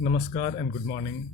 नमस्कार and good morning.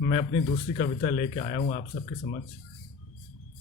मैं अपनी दूसरी कविता लेके आया हूँ आप सबके समक्ष।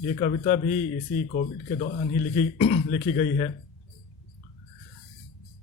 ये कविता भी इसी कोविड के दौरान ही लिखी गई है,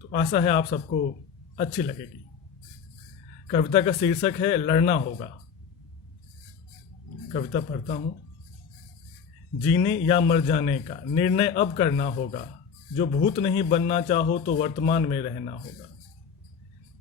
तो आशा है आप सबको अच्छी लगेगी। कविता का शीर्षक है लड़ना होगा। कविता पढ़ता हूँ। जीने या मर जाने का निर्णय अब करना होगा, जो भूत नहीं बनना चाहो तो वर्तमान में रहना होगा।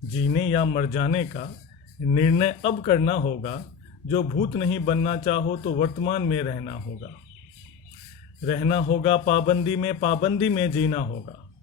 जीने या मर जाने का निर्णय अब करना होगा, जो भूत नहीं बनना चाहो तो वर्तमान में रहना होगा। रहना होगा पाबंदी में जीना होगा।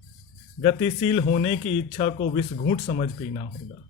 गतिशील होने की इच्छा को विष घूंट समझ पीना होगा।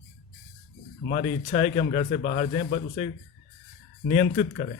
हमारी इच्छा है कि हम घर से बाहर जाएं, पर उसे नियंत्रित करें।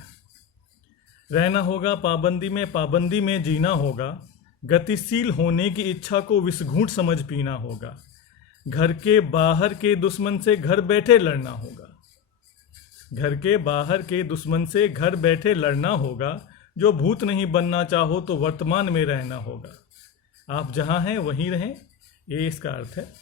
रहना होगा पाबंदी में जीना होगा। गतिशील होने की इच्छा को विष घूंट समझ पीना होगा। घर के बाहर के दुश्मन से घर बैठे लड़ना होगा। घर के बाहर के दुश्मन से घर बैठे लड़ना होगा। जो भूत नहीं बनना चाहो तो वर्तमान में रहना होगा। आप जहाँ हैं वहीं रहें, ये इसका अर्थ है।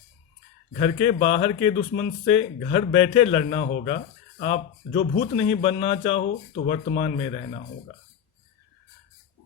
घर के बाहर के दुश्मन से घर बैठे लड़ना होगा। आप जो भूत नहीं बनना चाहो तो वर्तमान में रहना होगा।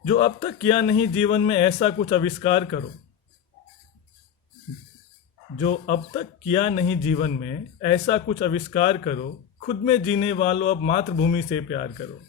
जो अब तक किया नहीं जीवन में ऐसा कुछ आविष्कार करो। जो अब तक किया नहीं जीवन में ऐसा कुछ आविष्कार करो। खुद में जीने वालों अब मातृभूमि से प्यार करो।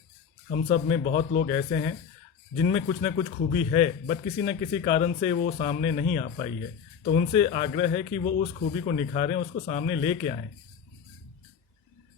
हम सब में बहुत लोग ऐसे हैं जिनमें कुछ ना कुछ खूबी है, बट किसी न किसी कारण से वो सामने नहीं आ पाई है। तो उनसे आग्रह है कि वो उस खूबी को निखारें, उसको सामने लेके आएं।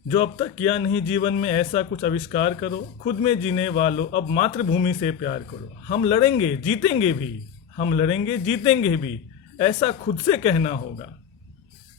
जो अब तक किया नहीं जीवन में ऐसा कुछ आविष्कार करो। खुद में जीने वालों अब मातृभूमि से प्यार करो। हम लड़ेंगे जीतेंगे भी, हम लड़ेंगे जीतेंगे भी, ऐसा खुद से कहना होगा।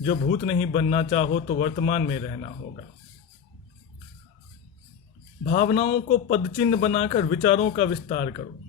जो भूत नहीं बनना चाहो तो वर्तमान में रहना होगा। भावनाओं को पदचिन्ह बनाकर विचारों का विस्तार करो।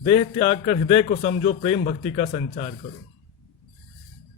देह त्याग कर हृदय को समझो, प्रेम भक्ति का संचार करो।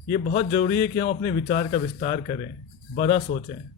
ये बहुत जरूरी है कि हम अपने विचार का विस्तार करें, बड़ा सोचें,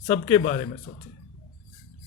सबके बारे में सोचें।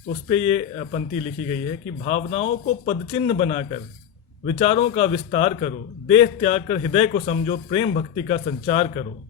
उस पे ये पंक्ति लिखी गई है कि भावनाओं को पदचिन्ह बनाकर विचारों का विस्तार करो। देह त्याग कर हृदय को समझो, प्रेम भक्ति का संचार करो।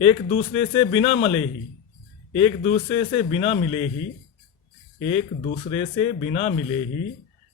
एक दूसरे से बिना मिले ही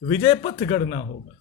विजय पथ गढ़ना होगा।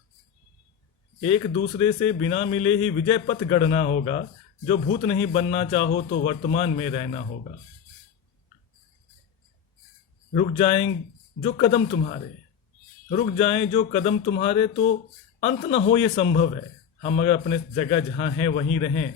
एक दूसरे से बिना मिले ही विजय पथ गढ़ना होगा। जो भूत नहीं बनना चाहो तो वर्तमान में रहना होगा। रुक जाएं जो कदम तुम्हारे तो अंत न हो, ये संभव है। हम अगर अपने जगह जहाँ हैं वहीं रहें,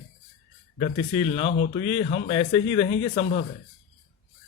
गतिशील ना हो तो ये हम ऐसे ही रहें, ये संभव है।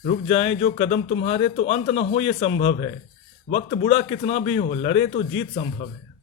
रुक जाएं जो कदम तुम्हारे तो अंत न हो, ये संभव है। वक्त बुरा कितना भी हो, लड़े तो जीत संभव है।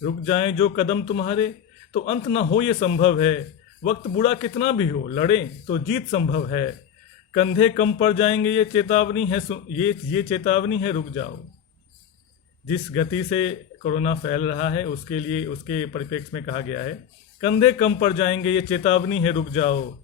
रुक जाएं जो कदम तुम्हारे तो अंत न हो, ये संभव है। वक्त बुरा कितना भी हो, लड़े तो जीत संभव है। कंधे कम पड़ जाएंगे, ये चेतावनी है, रुक जाओ। जिस गति से कोरोना फैल रहा है उसके परिप्रेक्ष्य में कहा गया है, कंधे कम पड़ जाएंगे, ये चेतावनी है, रुक जाओ।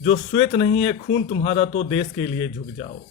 जो श्वेत नहीं है खून तुम्हारा तो देश के लिए झुक जाओ।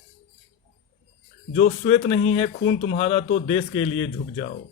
जो श्वेत नहीं है खून तुम्हारा तो देश के लिए झुक जाओ।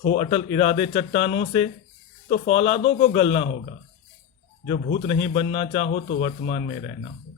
हो अटल इरादे चट्टानों से तो फौलादों को गलना होगा। जो भूत नहीं बनना चाहो तो वर्तमान में रहना होगा।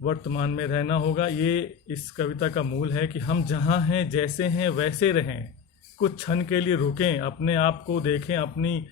वर्तमान में रहना होगा, ये इस कविता का मूल है कि हम जहाँ हैं, जैसे हैं वैसे रहें। कुछ क्षण के लिए रुकें, अपने आप को देखें, अपनी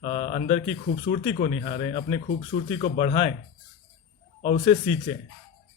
अंदर की खूबसूरती को निहारें, अपनी खूबसूरती को बढ़ाएं और उसे सींचें।